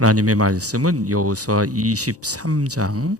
하나님의 말씀은 여호수아 23장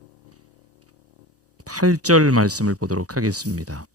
8절 말씀을 보도록 하겠습니다.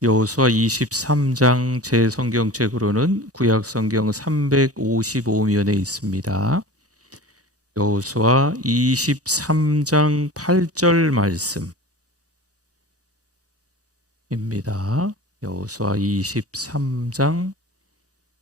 여호수아 23장 제 성경책으로는 구약성경 355면에 있습니다. 여호수아 23장 8절 말씀입니다. 여호수아 23장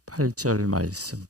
8절 말씀.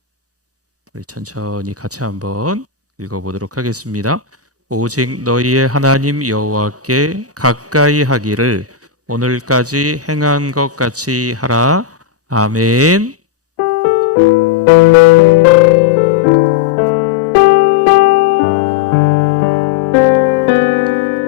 우리 천천히 같이 한번 읽어보도록 하겠습니다. 오직 너희의 하나님 여호와께 가까이 하기를 오늘까지 행한 것 같이 하라. 아멘.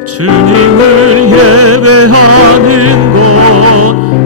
주님을 예배하는 곳,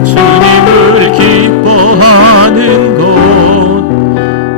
주님을 기뻐하는 곳,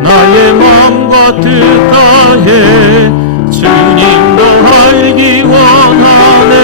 나의 마음과 뜻 다해 주님도 알기 원하네.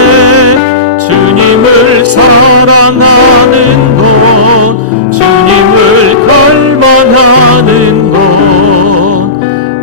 주님을 사랑하는 곳, 주님을 갈망하는 곳,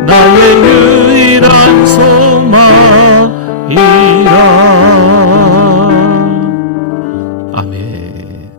나의 유일한 소망이라. 아멘.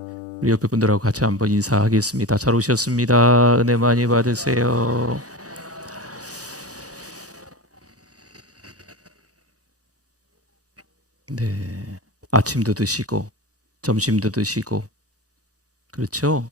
우리 옆에 분들하고 같이 한번 인사하겠습니다. 잘 오셨습니다. 은혜 많이 받으세요. 네. 아침도 드시고 점심도 드시고 그렇죠?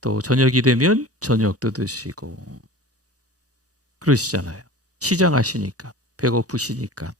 또 저녁이 되면 저녁도 드시고 그러시잖아요. 시장 하시니까 배고프시니까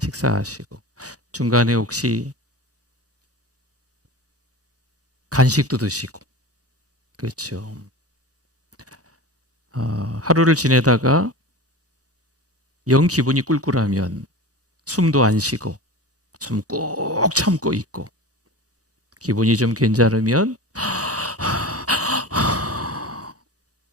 식사하시고 중간에 혹시 간식도 드시고 그렇죠. 하루를 지내다가 영 기분이 꿀꿀하면 숨도 안 쉬고 좀 꾹 참고 있고 기분이 좀 괜찮으면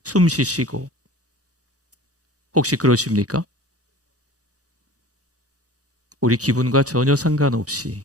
숨 쉬시고 혹시 그러십니까? 우리 기분과 전혀 상관없이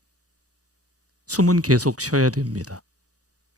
숨은 계속 쉬어야 됩니다.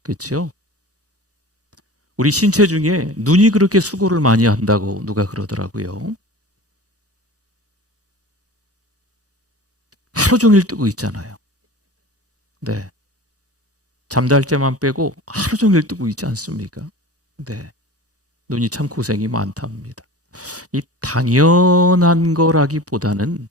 그렇죠? 우리 신체 중에 눈이 그렇게 수고를 많이 한다고 누가 그러더라고요. 하루 종일 뜨고 있잖아요. 네. 잠잘 때만 빼고 하루 종일 뜨고 있지 않습니까? 네. 눈이 참 고생이 많답니다. 이 당연한 거라기보다는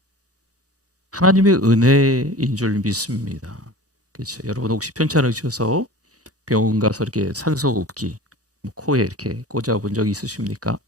하나님의 은혜인 줄 믿습니다. 그렇죠. 여러분 혹시 편찮으셔서 병원 가서 이렇게 산소호흡기 코에 이렇게 꽂아본 적 있으십니까?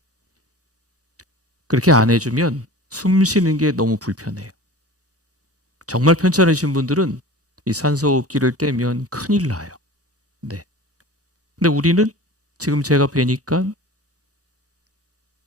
그렇게 안 해주면 숨 쉬는 게 너무 불편해요. 정말 편찮으신 분들은 이 산소호흡기를 떼면 큰일 나요. 네. 근데 우리는 지금 제가 뵈니까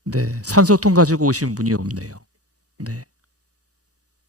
네, 산소통 가지고 오신 분이 없네요. 네.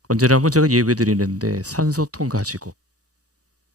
언제나 한번 제가 예배 드리는데 산소통 가지고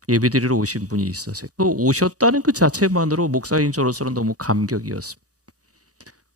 예배 드리러 오신 분이 있었어요. 또 오셨다는 그 자체만으로 목사인 저로서는 너무 감격이었습니다.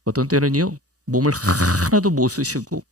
어떤 때는요, 몸을 하나도 못 쓰시고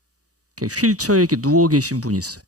휠체어에 이렇게 누워 계신 분이 있어요.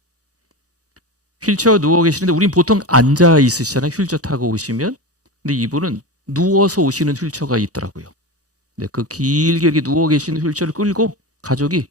휠체어 누워 계시는데 우린 보통 앉아 있으시잖아요. 휠체어 타고 오시면. 근데 이분은 누워서 오시는 휠체어가 있더라고요. 네, 그 길게 이렇게 누워 계시는 휠체어를 끌고 가족이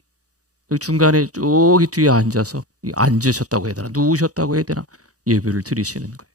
여기 중간에 저기 뒤에 앉아서 앉으셨다고 해야 되나 누우셨다고 해야 되나 예배를 드리시는 거예요.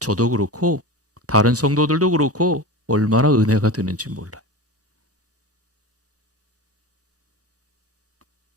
저도 그렇고 다른 성도들도 그렇고 얼마나 은혜가 되는지 몰라요.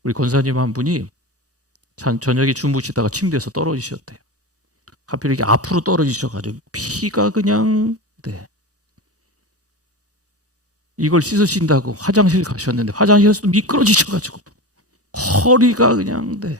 우리 권사님 한 분이 저녁에 주무시다가 침대에서 떨어지셨대요. 하필 이렇게 앞으로 떨어지셔가지고 피가 그냥 네. 이걸 씻으신다고 화장실 가셨는데 화장실에서도 미끄러지셔가지고 허리가 그냥 네.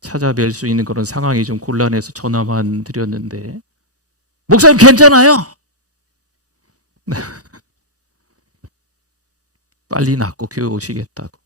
찾아뵐 수 있는 그런 상황이 좀 곤란해서 전화만 드렸는데 목사님 괜찮아요? 네. 빨리 낫고 교회 오시겠다고.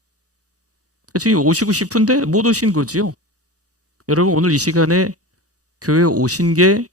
지금 오시고 싶은데 못 오신 거지요. 여러분 오늘 이 시간에 교회 오신 게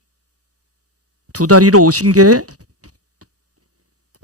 두 다리로 오신 게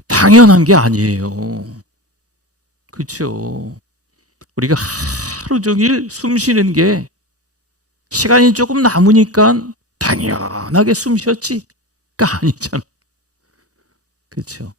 당연한 게 아니에요. 그렇죠. 우리가 하루 종일 숨 쉬는 게 시간이 조금 남으니까 당연하게 숨 쉬었지. 가 아니잖아. 그렇죠?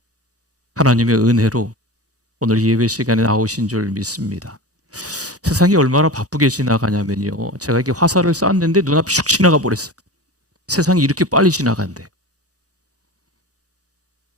하나님의 은혜로 오늘 예배 시간에 나오신 줄 믿습니다. 세상이 얼마나 바쁘게 지나가냐면요. 제가 이렇게 화살을 쐈는데 눈앞이 슉 지나가 버렸어요. 세상이 이렇게 빨리 지나간대요.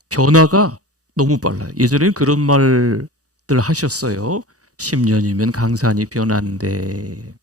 변화가 너무 빨라요. 예전에는 그런 말들 하셨어요. 10년이면 강산이 변한대.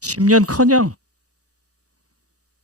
10년커녕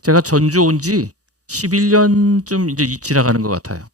제가 전주 온 지 11년쯤 이제 지나가는 것 같아요.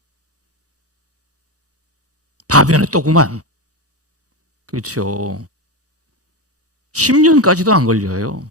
다 변했더구만. 그렇죠. 10년까지도 안 걸려요.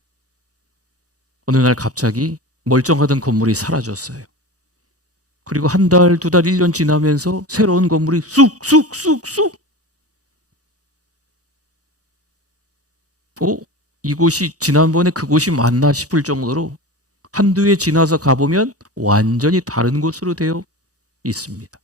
어느 날 갑자기 멀쩡하던 건물이 사라졌어요. 그리고 한 달, 두 달, 1년 지나면서 새로운 건물이 쑥쑥쑥쑥. 이곳이 지난번에 그곳이 맞나 싶을 정도로 한두 해 지나서 가보면 완전히 다른 곳으로 되어 있습니다.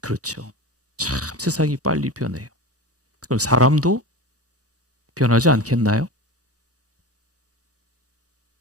그렇죠. 참 세상이 빨리 변해요. 그럼 사람도 변하지 않겠나요?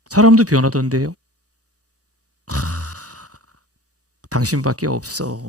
사람도 변하던데요. 당신밖에 없어.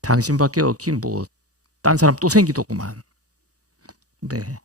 당신밖에 없긴 딴 사람 또 생기더구만. 네.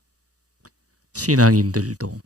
신앙인들도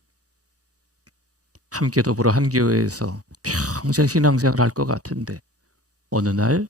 함께 더불어 한 교회에서 평생 신앙생활을 할 것 같은데 어느 날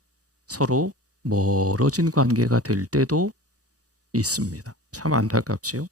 서로 멀어진 관계가 될 때도 있습니다. 참 안타깝지요.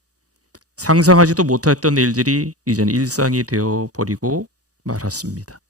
상상하지도 못했던 일들이 이제는 일상이 되어버리고 말았습니다.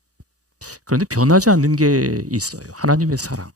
그런데 변하지 않는 게 있어요. 하나님의 사랑.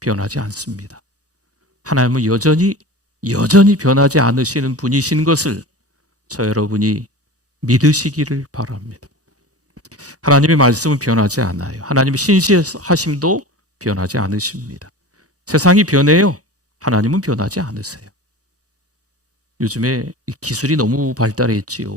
변하지 않습니다. 하나님은 여전히 변하지 않으시는 분이신 것을 저 여러분이 믿으시기를 바랍니다. 하나님의 말씀은 변하지 않아요. 하나님의 신실하심도 변하지 않으십니다. 세상이 변해요. 하나님은 변하지 않으세요. 요즘에 기술이 너무 발달했지요.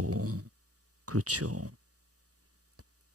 그렇죠.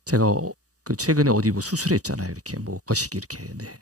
제가 최근에 어디 수술했잖아요. 이렇게 거시기 이렇게. 네.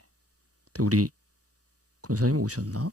우리 권사님 오셨나?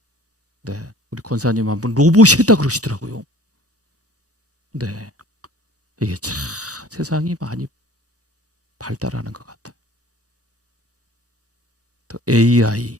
네. 우리 권사님 한 분 로봇이 했다 그러시더라고요. 네. 이게 참 세상이 많이 발달하는 것 같아요. 또 AI.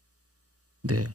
네.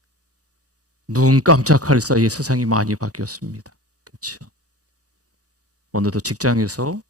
눈 깜짝할 사이에 세상이 많이 바뀌었습니다. 그렇죠. 어느덧 직장에서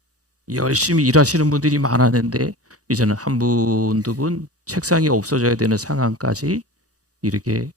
열심히 일하시는 분들이 많았는데 이제는 한 분, 두 분 책상이 없어져야 되는 상황까지 이르게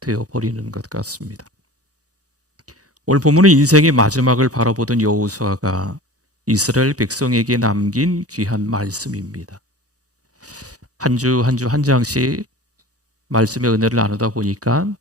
되어버리는 것 같습니다. 오늘 본문은 인생의 마지막을 바라보던 여호수아가 이스라엘 백성에게 남긴 귀한 말씀입니다. 한 주 한 장씩 말씀의 은혜를 나누다 보니까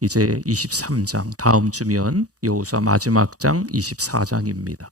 이제 23장, 다음 주면 여호수아 마지막 장 24장입니다.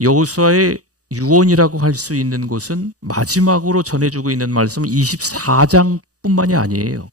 여호수아의 유언이라고 할 수 있는 곳은 마지막으로 전해주고 있는 말씀은 24장뿐만이 아니에요.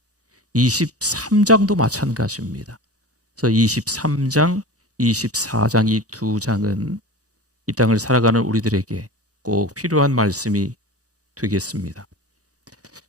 23장도 마찬가지입니다. 그래서 23장, 24장 이 두 장은 이 땅을 살아가는 우리들에게 꼭 필요한 말씀이 되겠습니다.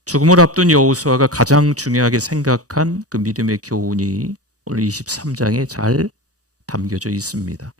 죽음을 앞둔 여호수아가 가장 중요하게 생각한 그 믿음의 교훈이 오늘 23장에 잘 담겨져 있습니다.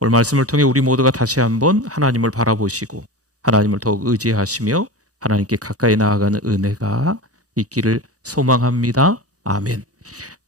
오늘 말씀을 통해 우리 모두가 다시 한번 하나님을 바라보시고 하나님을 더욱 의지하시며 하나님께 가까이 나아가는 은혜가 있기를 소망합니다. 아멘.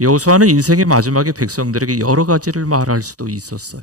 여호수아는 인생의 마지막에 백성들에게 여러 가지를 말할 수도 있었어요.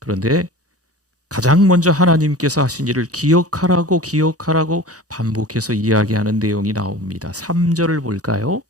그런데 가장 먼저 하나님께서 하신 일을 기억하라고 반복해서 이야기하는 내용이 나옵니다. 3절을 볼까요?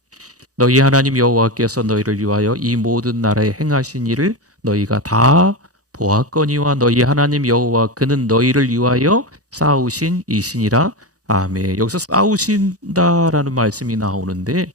너희 하나님 여호와께서 너희를 위하여 이 모든 나라에 행하신 일을 너희가 다 보았거니와 너희 하나님 여호와 그는 너희를 위하여 싸우신 이시니라. 아멘. 여기서 싸우신다라는 말씀이 나오는데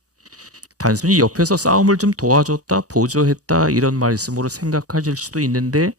단순히 옆에서 싸움을 좀 도와줬다, 보조했다 이런 말씀으로 생각하실 수도 있는데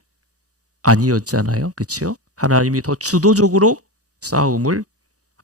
아니었잖아요. 그렇죠? 하나님이 더 주도적으로 싸움을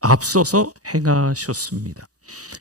앞서서 행하셨습니다.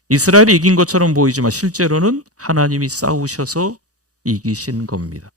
이스라엘이 이긴 것처럼 보이지만 실제로는 하나님이 싸우셔서 이기신 겁니다.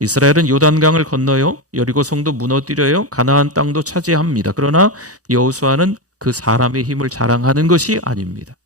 이스라엘은 요단강을 건너요. 여리고성도 무너뜨려요. 가나안 땅도 차지합니다. 그러나 여호수아는 그 사람의 힘을 자랑하는 것이 아닙니다.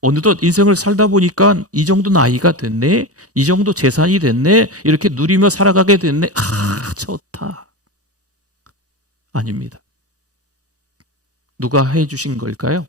어느덧 인생을 살다 보니까 이 정도 나이가 됐네, 이 정도 재산이 됐네, 이렇게 누리며 살아가게 됐네. 저 아닙니다. 누가 해주신 걸까요?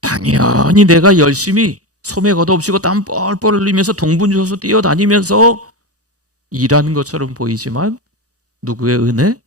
당연히 내가 열심히 소매 걷어없이고 땀 뻘뻘 흘리면서 동분주소서 뛰어다니면서 일하는 것처럼 보이지만 누구의 은혜?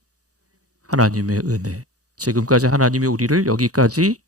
하나님의 은혜. 지금까지 하나님이 우리를 여기까지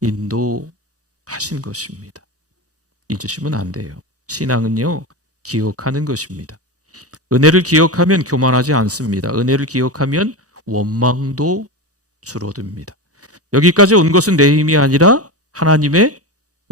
인도하신 것입니다. 잊으시면 안 돼요. 신앙은요, 기억하는 것입니다. 은혜를 기억하면 교만하지 않습니다. 은혜를 기억하면 원망도 줄어듭니다. 여기까지 온 것은 내 힘이 아니라 하나님의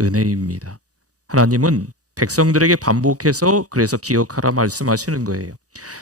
은혜입니다. 하나님은 백성들에게 반복해서 그래서 기억하라 말씀하시는 거예요.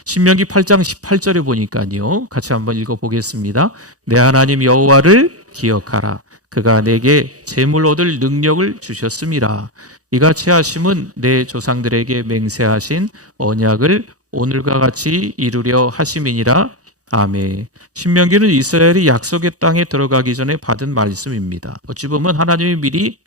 신명기 8장 18절에 보니까요. 같이 한번 읽어보겠습니다. 내 하나님 여호와를 기억하라. 그가 내게 재물 얻을 능력을 주셨음이라. 이같이 하심은 내 조상들에게 맹세하신 언약을 오늘과 같이 이루려 하심이니라. 아멘. 신명기는 이스라엘이 약속의 땅에 들어가기 전에 받은 말씀입니다. 어찌 보면 하나님이 미리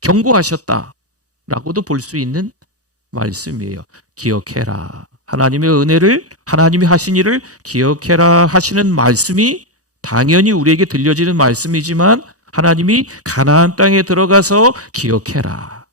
경고하셨다라고도 볼 수 있는 말씀이에요. 기억해라. 하나님의 은혜를, 하나님이 하신 일을 기억해라 하시는 말씀이 당연히 우리에게 들려지는 말씀이지만 하나님이 가나안 땅에 들어가서 기억해라.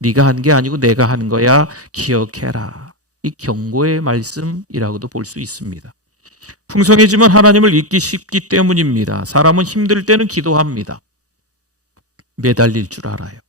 네가 한 게 아니고 내가 한 거야. 기억해라. 이 경고의 말씀이라고도 볼 수 있습니다. 풍성해지면 하나님을 잊기 쉽기 때문입니다. 사람은 힘들 때는 기도합니다. 매달릴 줄 알아요.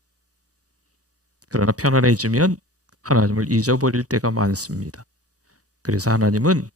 그러나 편안해지면 하나님을 잊어버릴 때가 많습니다. 그래서 하나님은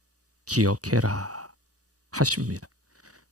기억해라 하십니다.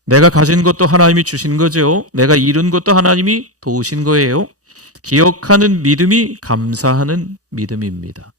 내가 가진 것도 하나님이 주신 거죠. 내가 잃은 것도 하나님이 도우신 거예요. 기억하는 믿음이 감사하는 믿음입니다.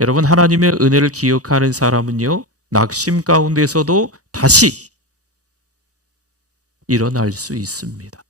여러분, 하나님의 은혜를 기억하는 사람은요, 낙심 가운데서도 다시 일어날 수 있습니다.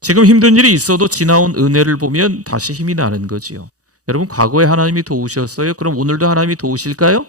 지금 힘든 일이 있어도 지나온 은혜를 보면 다시 힘이 나는 거지요. 여러분, 과거에 하나님이 도우셨어요? 그럼 오늘도 하나님이 도우실까요?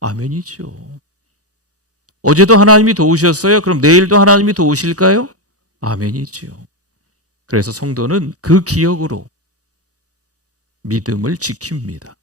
아멘이죠. 어제도 하나님이 도우셨어요? 그럼 내일도 하나님이 도우실까요? 아멘이죠. 그래서 성도는 그 기억으로 믿음을 지킵니다.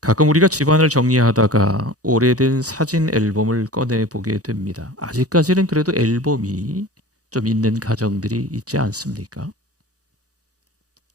가끔 우리가 집안을 정리하다가 오래된 사진 앨범을 꺼내보게 됩니다. 아직까지는 그래도 앨범이 좀 있는 가정들이 있지 않습니까?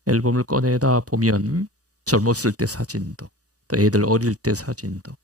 앨범을 꺼내다 보면 젊었을 때 사진도, 또 애들 어릴 때 사진도,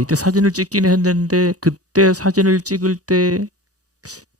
이때 사진을 찍긴 했는데 그때 사진을 찍을 때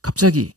갑자기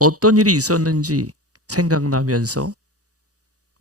어떤 일이 있었는지 생각나면서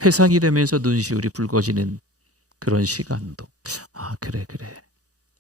회상이 되면서 눈시울이 붉어지는 그런 시간도, 그래.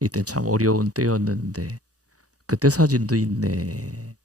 이땐 참 어려운 때였는데 그때 사진도 있네.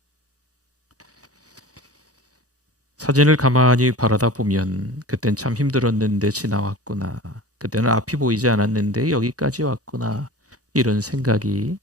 사진을 가만히 바라다 보면 그땐 참 힘들었는데 지나왔구나. 그때는 앞이 보이지 않았는데 여기까지 왔구나. 이런 생각이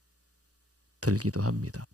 들기도 합니다.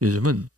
요즘은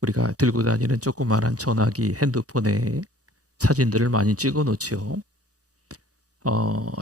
우리가 들고 다니는 조그마한 전화기, 핸드폰에 사진들을 많이 찍어 놓지요.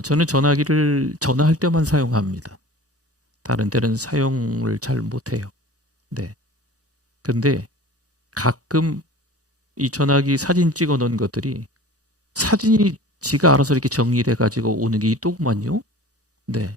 저는 전화기를 전화할 때만 사용합니다. 다른 때는 사용을 잘 못해요. 네. 근데 가끔 이 전화기 사진 찍어 놓은 것들이 사진이 지가 알아서 이렇게 정리돼 가지고 오는 게 있더구만요. 네.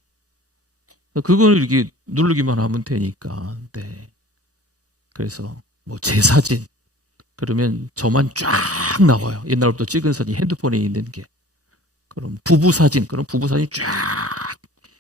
그걸 이렇게 누르기만 하면 되니까. 네. 그래서 제 사진 그러면 저만 쫙 나와요. 옛날부터 찍은 사진 핸드폰에 있는 게. 그럼 부부 사진, 그럼 부부 사진 쫙.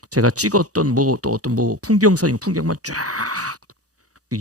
제가 찍었던 또 어떤 풍경 사진, 풍경만 쫙.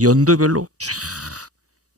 연도별로 쫙.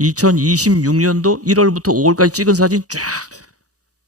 2026년도 1월부터 5월까지 찍은 사진 쫙.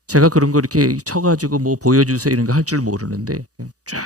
제가 그런 거 이렇게 쳐가지고 보여주세요 이런 거 할 줄 모르는데 그냥 쫙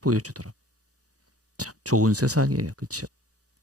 보여주더라고요. 참 좋은 세상이에요. 그렇죠?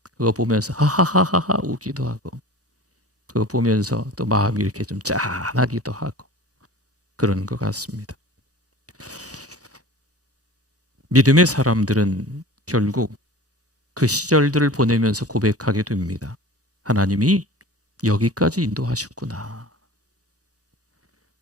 그거 보면서 하하하하 웃기도 하고 그거 보면서 또 마음이 이렇게 좀 짠하기도 하고 그런 것 같습니다. 믿음의 사람들은 결국 그 시절들을 보내면서 고백하게 됩니다. 하나님이 여기까지 인도하셨구나.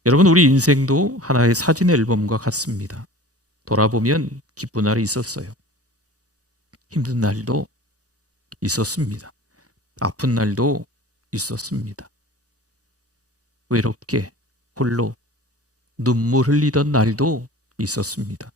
여러분, 우리 인생도 하나의 사진 앨범과 같습니다. 돌아보면 기쁜 날이 있었어요. 힘든 날도 있었습니다. 아픈 날도 있었습니다. 외롭게 홀로 눈물 흘리던 날도 있었습니다.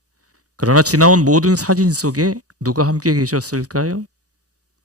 그러나 지나온 모든 사진 속에 누가 함께 계셨을까요?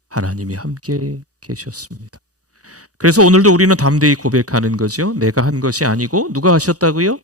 하나님이 함께 계셨습니다. 그래서 오늘도 우리는 담대히 고백하는 거죠. 내가 한 것이 아니고 누가 하셨다고요?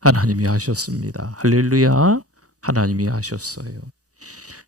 하나님이 하셨습니다. 할렐루야. 하나님이 하셨어요.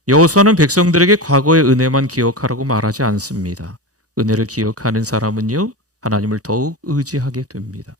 여호수아는 백성들에게 과거의 은혜만 기억하라고 말하지 않습니다. 은혜를 기억하는 사람은요, 하나님을 더욱 의지하게 됩니다.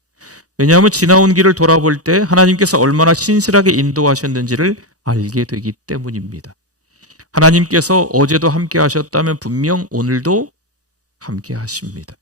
왜냐하면 지나온 길을 돌아볼 때 하나님께서 얼마나 신실하게 인도하셨는지를 알게 되기 때문입니다. 하나님께서 어제도 함께 하셨다면 분명 오늘도 함께 하십니다.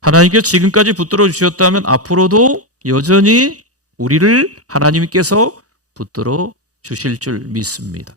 하나님께서 지금까지 붙들어 주셨다면 앞으로도 여전히 우리를 하나님께서 붙들어 주실 줄 믿습니다.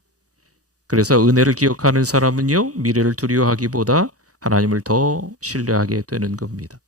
그래서 은혜를 기억하는 사람은요, 미래를 두려워하기보다 하나님을 더 신뢰하게 되는 겁니다.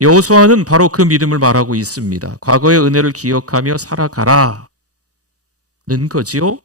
여호수아는 바로 그 믿음을 말하고 있습니다. 과거의 은혜를 기억하며 살아가라는 거지요.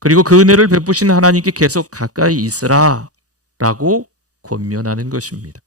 그리고 그 은혜를 베푸신 하나님께 계속 가까이 있으라라고 권면하는 것입니다.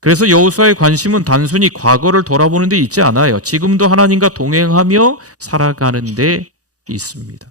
그래서 여호수아의 관심은 단순히 과거를 돌아보는 데 있지 않아요. 지금도 하나님과 동행하며 살아가는 데 있습니다.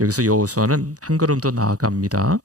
여기서 여호수아는 한 걸음 더 나아갑니다.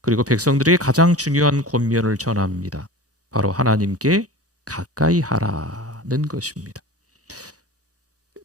그리고 백성들에게 가장 중요한 권면을 전합니다. 바로 하나님께 가까이 하라는 것입니다.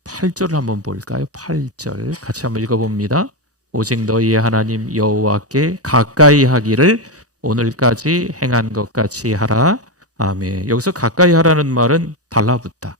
8절을 한번 볼까요? 8절 같이 한번 읽어봅니다. 오직 너희의 하나님 여호와께 가까이 하기를 오늘까지 행한 것 같이 하라. 아멘. 여기서 가까이 하라는 말은 달라붙다.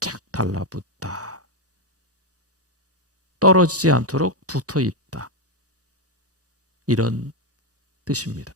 착 달라붙다. 떨어지지 않도록 붙어있다. 이런 뜻입니다.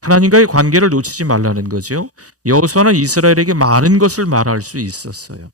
하나님과의 관계를 놓치지 말라는 거죠. 여호수아는 이스라엘에게 많은 것을 말할 수 있었어요.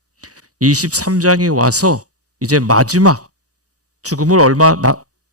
23장에 와서 이제 마지막 죽음을 얼마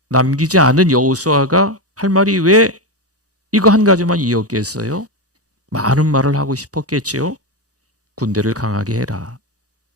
남기지 않은 여호수아가 할 말이 왜 이거 한 가지만 이었겠어요? 많은 말을 하고 싶었겠지요. 군대를 강하게 해라.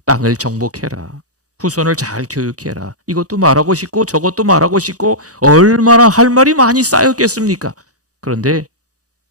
땅을 정복해라. 후손을 잘 교육해라. 이것도 말하고 싶고 저것도 말하고 싶고 얼마나 할 말이 많이 쌓였겠습니까? 그런데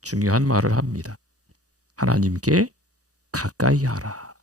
중요한 말을 합니다. 하나님께 가까이 하라.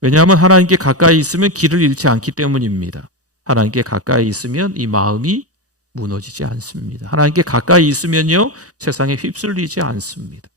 왜냐하면 하나님께 가까이 있으면 길을 잃지 않기 때문입니다. 하나님께 가까이 있으면 이 마음이 무너지지 않습니다. 하나님께 가까이 있으면요, 세상에 휩쓸리지 않습니다.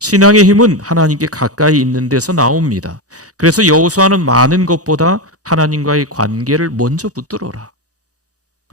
신앙의 힘은 하나님께 가까이 있는 데서 나옵니다. 그래서 여호수아는 많은 것보다 하나님과의 관계를 먼저 붙들어라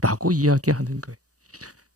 라고 이야기하는 거예요.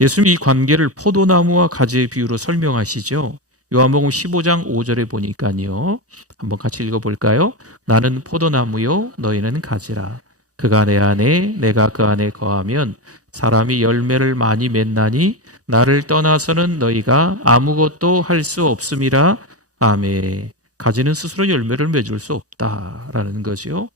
예수님이 이 관계를 포도나무와 가지의 비유로 설명하시죠. 요한복음 15장 5절에 보니까요. 한번 같이 읽어볼까요? 나는 포도나무요 너희는 가지라. 그가 내 안에 내가 그 안에 거하면 사람이 열매를 많이 맺나니 나를 떠나서는 너희가 아무것도 할 수 없음이라. 아멘. 가지는 스스로 열매를 맺을 수 없다라는 거죠.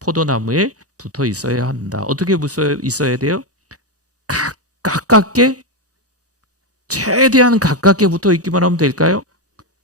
포도나무에 붙어 있어야 한다. 어떻게 붙어 있어야 돼요? 가깝게? 최대한 가깝게 붙어 있기만 하면 될까요?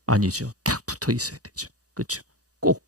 아니죠. 딱 붙어 있어야 되죠. 그렇죠? 꼭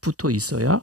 붙어 있어야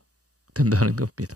된다는 겁니다.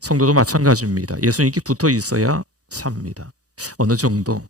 성도도 마찬가지입니다. 예수님께 붙어 있어야 삽니다. 어느 정도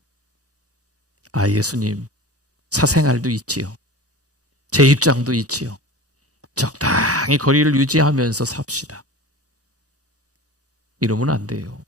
예수님 사생활도 있지요. 제 입장도 있지요. 적당히 거리를 유지하면서 삽시다. 이러면 안 돼요.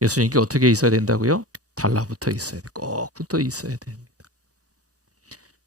예수님께 어떻게 있어야 된다고요? 달라붙어 있어야 돼. 꼭 붙어 있어야 됩니다.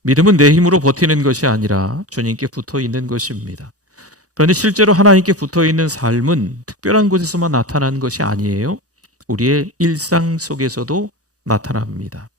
믿음은 내 힘으로 버티는 것이 아니라 주님께 붙어 있는 것입니다. 그런데 실제로 하나님께 붙어 있는 삶은 특별한 곳에서만 나타나는 것이 아니에요. 우리의 일상 속에서도 나타납니다.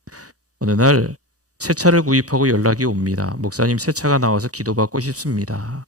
어느 날 새 차를 구입하고 연락이 옵니다. 목사님, 새 차가 나와서 기도받고 싶습니다.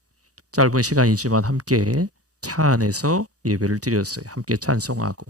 짧은 시간이지만 함께 차 안에서 예배를 드렸어요. 함께 찬송하고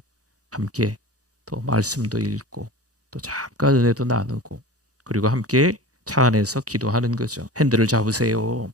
함께 또 말씀도 읽고 또 잠깐 은혜도 나누고 그리고 함께 차 안에서 기도하는 거죠. 핸들을 잡으세요.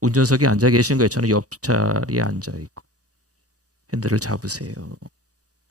운전석에 앉아 계신 거예요. 저는 옆자리에 앉아 있고 핸들을 잡으세요.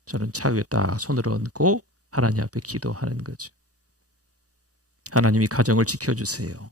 저는 차 위에 딱 손을 얹고 하나님 앞에 기도하는 거죠. 하나님이 가정을 지켜주세요.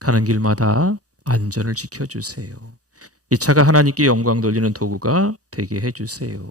가는 길마다 안전을 지켜주세요. 이 차가 하나님께 영광 돌리는 도구가 되게 해주세요.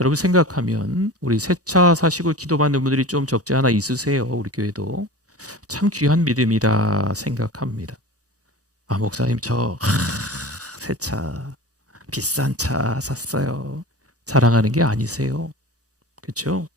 여러분 생각하면 우리 새 차 사시고 기도받는 분들이 좀 적지 않아 있으세요. 우리 교회도 참 귀한 믿음이다 생각합니다. 목사님 저 새 차 비싼 차 샀어요. 자랑하는 게 아니세요. 그렇죠?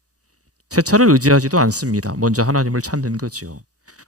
새 차를 의지하지도 않습니다. 먼저 하나님을 찾는 거죠.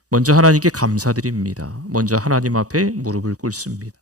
먼저 하나님께 감사드립니다. 먼저 하나님 앞에 무릎을 꿇습니다.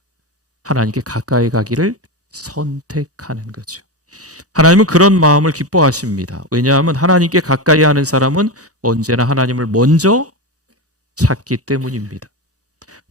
하나님께 가까이 가기를 선택하는 거죠. 하나님은 그런 마음을 기뻐하십니다. 왜냐하면 하나님께 가까이 하는 사람은 언제나 하나님을 먼저 찾기 때문입니다.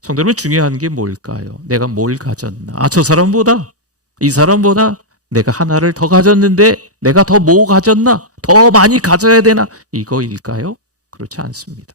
성도 여러분, 중요한 게 뭘까요? 내가 뭘 가졌나? 저 사람보다, 이 사람보다 내가 하나를 더 가졌는데 내가 더 뭐 가졌나? 더 많이 가져야 되나? 이거일까요? 그렇지 않습니다.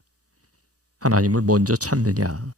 하나님을 먼저 찾느냐,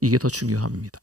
이게 더 중요합니다.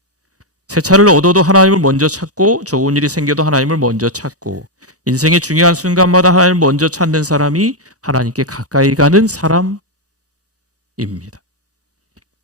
새 차를 얻어도 하나님을 먼저 찾고, 좋은 일이 생겨도 하나님을 먼저 찾고, 인생의 중요한 순간마다 하나님을 먼저 찾는 사람이 하나님께 가까이 가는 사람입니다.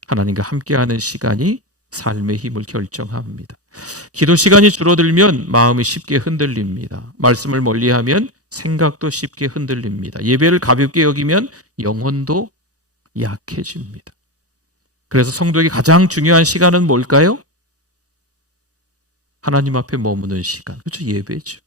하나님과 함께하는 시간이 삶의 힘을 결정합니다. 기도 시간이 줄어들면 마음이 쉽게 흔들립니다. 말씀을 멀리하면 생각도 쉽게 흔들립니다. 예배를 가볍게 여기면 영혼도 약해집니다. 그래서 성도에게 가장 중요한 시간은 뭘까요? 하나님 앞에 머무는 시간. 그렇죠, 예배죠.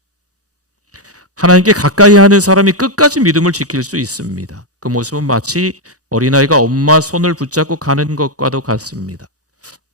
하나님께 가까이 하는 사람이 끝까지 믿음을 지킬 수 있습니다. 그 모습은 마치 어린아이가 엄마 손을 붙잡고 가는 것과도 같습니다.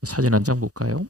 사진 한 장 볼까요?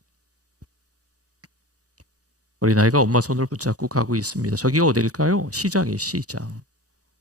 어린아이가 엄마 손을 붙잡고 가고 있습니다. 저기 어딜까요? 시장이에요, 시장.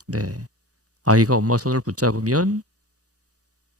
네. 아이가 엄마 손을 붙잡으면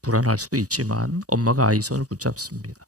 불안할 수도 있지만 엄마가 아이 손을 붙잡습니다.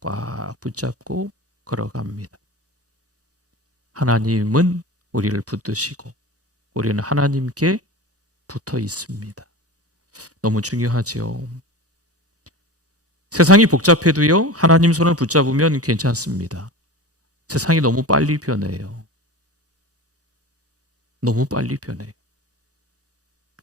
꽉 붙잡고 걸어갑니다. 하나님은 우리를 붙드시고 우리는 하나님께 붙어 있습니다. 너무 중요하죠. 세상이 복잡해도요, 하나님 손을 붙잡으면 괜찮습니다. 세상이 너무 빨리 변해요. 너무 빨리 변해요.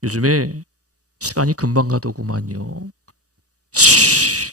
요즘에 시간이 금방 가더구만요.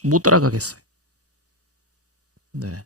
못 따라가겠어요. 네.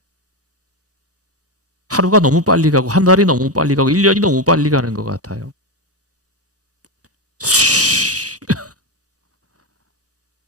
하루가 너무 빨리 가고, 한 달이 너무 빨리 가고, 1년이 너무 빨리 가는 것 같아요.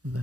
네.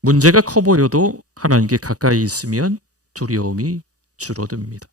문제가 커 보여도 하나님께 가까이 있으면 두려움이 줄어듭니다.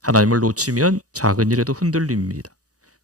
하나님을 놓치면 작은 일에도 흔들립니다.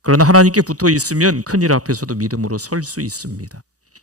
그러나 하나님께 붙어 있으면 큰일 앞에서도 믿음으로 설 수 있습니다.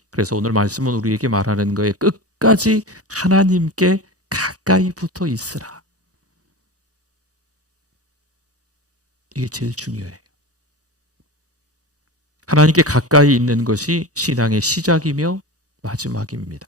그래서 오늘 말씀은 우리에게 말하는 거에 끝까지 하나님께 가까이 붙어 있으라. 이게 제일 중요해요. 하나님께 가까이 있는 것이 신앙의 시작이며 마지막입니다.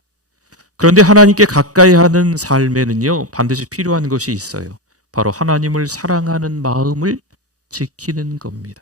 그런데 하나님께 가까이 하는 삶에는요, 반드시 필요한 것이 있어요. 바로 하나님을 사랑하는 마음을 지키는 겁니다.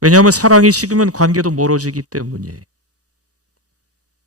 왜냐하면 사랑이 식으면 관계도 멀어지기 때문이에요.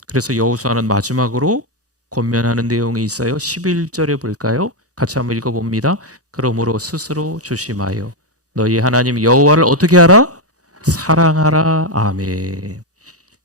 그래서 여호수아는 마지막으로 권면하는 내용이 있어요. 11절에 볼까요? 같이 한번 읽어봅니다. 그러므로 스스로 조심하여 너희 하나님 여호와를 어떻게 하라? 사랑하라. 아멘.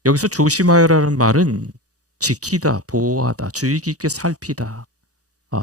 여기서 조심하여라는 말은 지키다, 보호하다, 주의 깊게 살피다,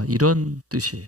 이런 뜻이에요.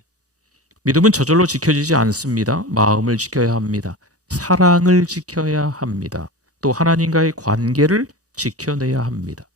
믿음은 저절로 지켜지지 않습니다. 마음을 지켜야 합니다. 사랑을 지켜야 합니다. 또 하나님과의 관계를 지켜내야 합니다.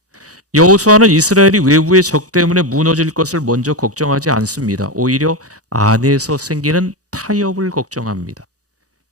여호수아는 이스라엘이 외부의 적 때문에 무너질 것을 먼저 걱정하지 않습니다. 오히려 안에서 생기는 타협을 걱정합니다.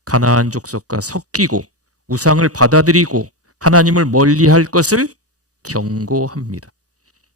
가나안 족속과 섞이고 우상을 받아들이고 하나님을 멀리할 것을 경고합니다.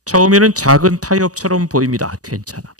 처음에는 작은 타협처럼 보입니다. 괜찮아.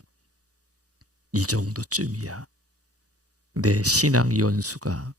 이 정도쯤이야. 내 신앙 연수가,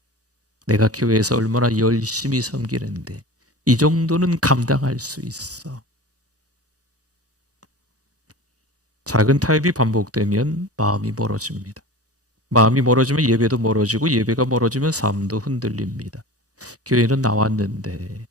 내가 교회에서 얼마나 열심히 섬기는데 이 정도는 감당할 수 있어. 작은 타협이 반복되면 마음이 멀어집니다. 마음이 멀어지면 예배도 멀어지고, 예배가 멀어지면 삶도 흔들립니다. 교회는 나왔는데,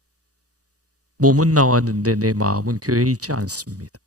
몸은 나왔는데 내 마음은 교회에 있지 않습니다.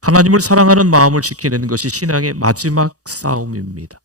하나님을 사랑하는 마음을 지키는 것이 신앙의 마지막 싸움입니다.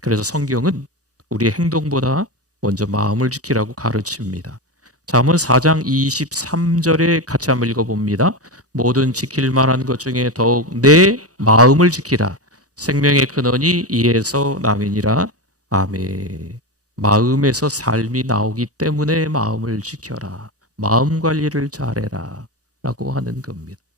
그래서 성경은 우리의 행동보다 먼저 마음을 지키라고 가르칩니다. 잠언 4장 23절에 같이 한번 읽어봅니다. 모든 지킬 만한 것 중에 더욱 내 마음을 지키라. 생명의 근원이 이에서 남이니라. 아멘. 마음에서 삶이 나오기 때문에 마음을 지켜라. 마음 관리를 잘해라 라고 하는 겁니다.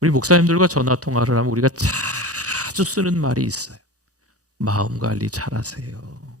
우리 목사님들과 전화 통화를 하면 우리가 자주 쓰는 말이 있어요. 마음 관리 잘하세요.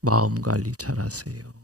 마음 관리 잘하세요.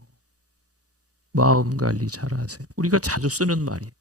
마음 관리 잘하세요. 우리가 자주 쓰는 말이에요.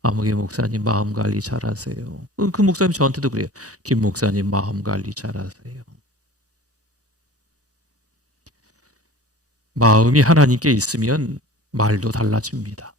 아무개 목사님 마음 관리 잘하세요. 그 목사님 저한테도 그래요. 김 목사님 마음 관리 잘하세요. 마음이 하나님께 있으면 말도 달라집니다.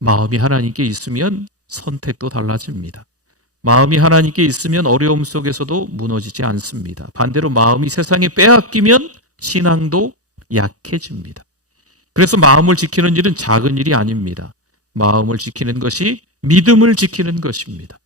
마음이 하나님께 있으면 선택도 달라집니다. 마음이 하나님께 있으면 어려움 속에서도 무너지지 않습니다. 반대로 마음이 세상에 빼앗기면 신앙도 약해집니다. 그래서 마음을 지키는 일은 작은 일이 아닙니다. 마음을 지키는 것이 믿음을 지키는 것입니다.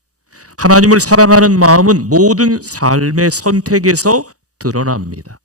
하나님을 사랑하는 마음은 모든 삶의 선택에서 드러납니다.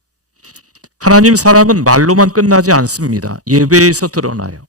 하나님 사랑은 말로만 끝나지 않습니다. 예배에서 드러나요.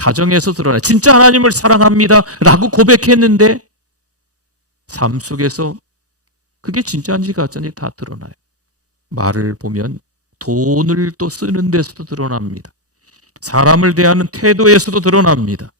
가정에서 드러나요. 진짜 하나님을 사랑합니다 라고 고백했는데 삶 속에서 그게 진짜인지 가짜인지 다 드러나요. 말을 보면 돈을 또 쓰는 데서도 드러납니다. 사람을 대하는 태도에서도 드러납니다.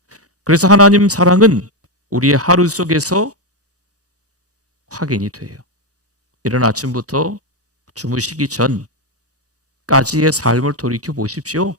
그래서 하나님 사랑은 우리의 하루 속에서 확인이 돼요. 이른 아침부터 주무시기 전까지의 삶을 돌이켜 보십시오.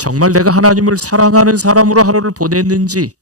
정말 내가 하나님을 사랑하는 사람으로 하루를 보냈는지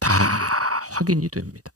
다 확인이 됩니다.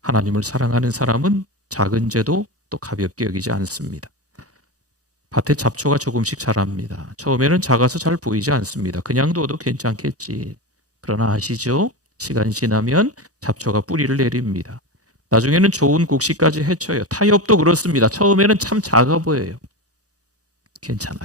하나님을 사랑하는 사람은 작은 죄도 또 가볍게 여기지 않습니다. 밭에 잡초가 조금씩 자랍니다. 처음에는 작아서 잘 보이지 않습니다. 그냥 둬도 괜찮겠지. 그러나 아시죠? 시간이 지나면 잡초가 뿌리를 내립니다. 나중에는 좋은 곡식까지 헤쳐요. 타협도 그렇습니다. 처음에는 참 작아 보여요. 괜찮아.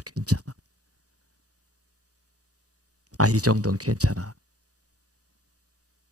이 정도는 괜찮아.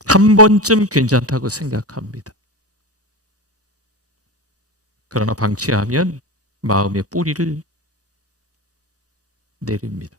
한 번쯤 괜찮다고 생각합니다. 그러나 방치하면 마음의 뿌리를 내립니다.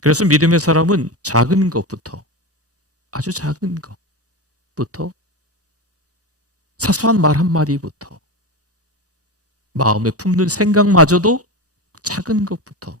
그래서 믿음의 사람은 작은 것부터, 아주 작은 것부터, 사소한 말 한마디부터, 마음에 품는 생각마저도 작은 것부터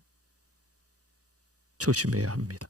조심해야 합니다.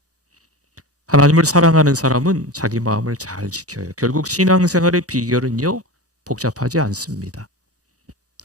하나님을 사랑하는 사람은 자기 마음을 잘 지켜요. 결국 신앙생활의 비결은요, 복잡하지 않습니다.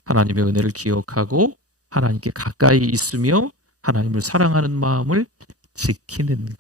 하나님의 은혜를 기억하고 하나님께 가까이 있으며 하나님을 사랑하는 마음을 지키는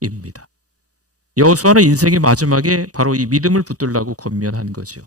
것입니다. 여호수아는 인생의 마지막에 바로 이 믿음을 붙들라고 권면한 거죠.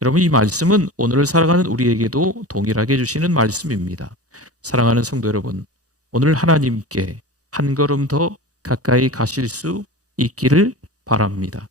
여러분, 이 말씀은 오늘을 살아가는 우리에게도 동일하게 주시는 말씀입니다. 사랑하는 성도 여러분, 오늘 하나님께 한 걸음 더 가까이 가실 수 있기를 바랍니다.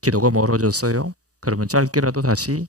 기도가 멀어졌어요? 그러면 짧게라도 다시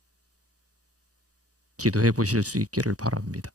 기도해 보실 수 있기를 바랍니다.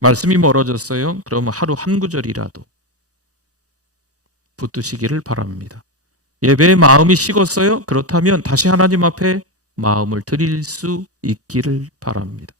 말씀이 멀어졌어요? 그러면 하루 한 구절이라도 붙드시기를 바랍니다. 예배의 마음이 식었어요? 그렇다면 다시 하나님 앞에 마음을 드릴 수 있기를 바랍니다.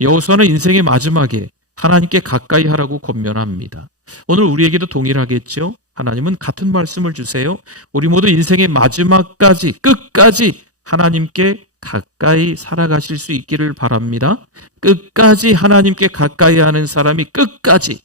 여호수아는 인생의 마지막에 하나님께 가까이 하라고 권면합니다. 오늘 우리에게도 동일하겠죠? 하나님은 같은 말씀을 주세요. 우리 모두 인생의 마지막까지, 끝까지 하나님께 가까이 살아가실 수 있기를 바랍니다. 끝까지 하나님께 가까이 하는 사람이 끝까지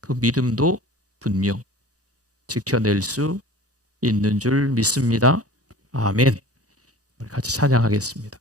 그 믿음도 분명 지켜낼 수 있는 줄 믿습니다. 아멘. 우리 같이 찬양하겠습니다.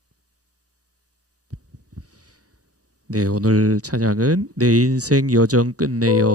네, 오늘 찬양은 내 인생 여정 끝내요.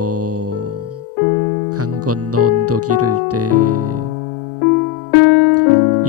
강 건너 언덕 이를 때.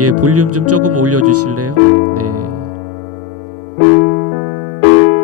예, 볼륨 좀 조금 올려주실래요? 네.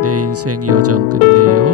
내 인생 여정 끝내요.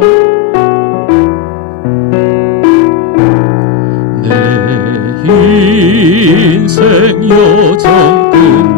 내 인생 여정 끝내요.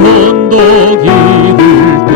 언덕 이를 때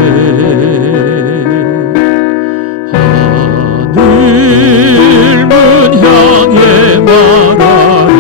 하늘문 향해 말하리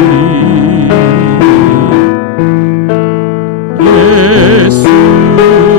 예수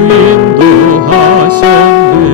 인도하셨네.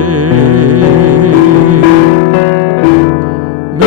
내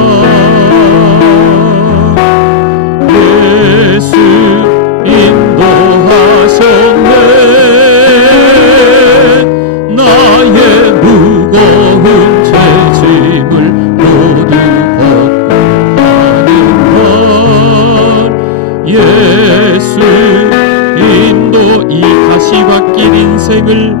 다시 바뀔 인생을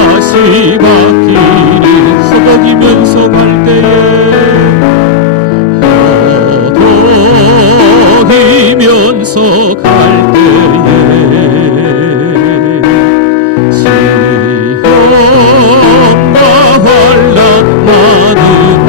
다시 바뀌리 허덕이면서 갈 때에 허덕이면서 갈 때에 시험과 환난 많으나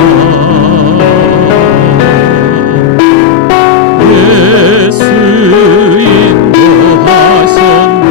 예수 인도하셨네.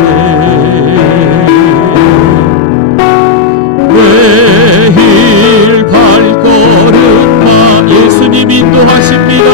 매일 발걸음마 예수님 인도하십니다.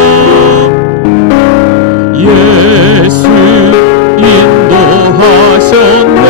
예수 인도하셨네.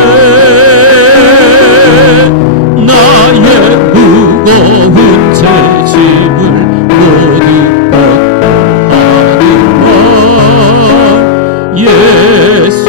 나의 무거운 죄짐을 모두 벗하는 날 예수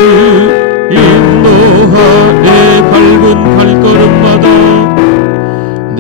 인도하네. 밟은 발걸음마다 내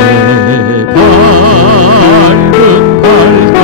밟은 발걸음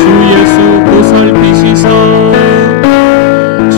주 예수 보살피시사 주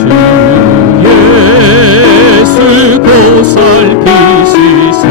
예수 보살피시사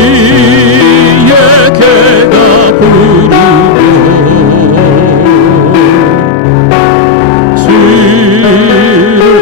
승리의 계다 부르고 주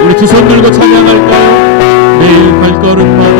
우리 두 손 들고 찬양할까요? 매일 발걸음마다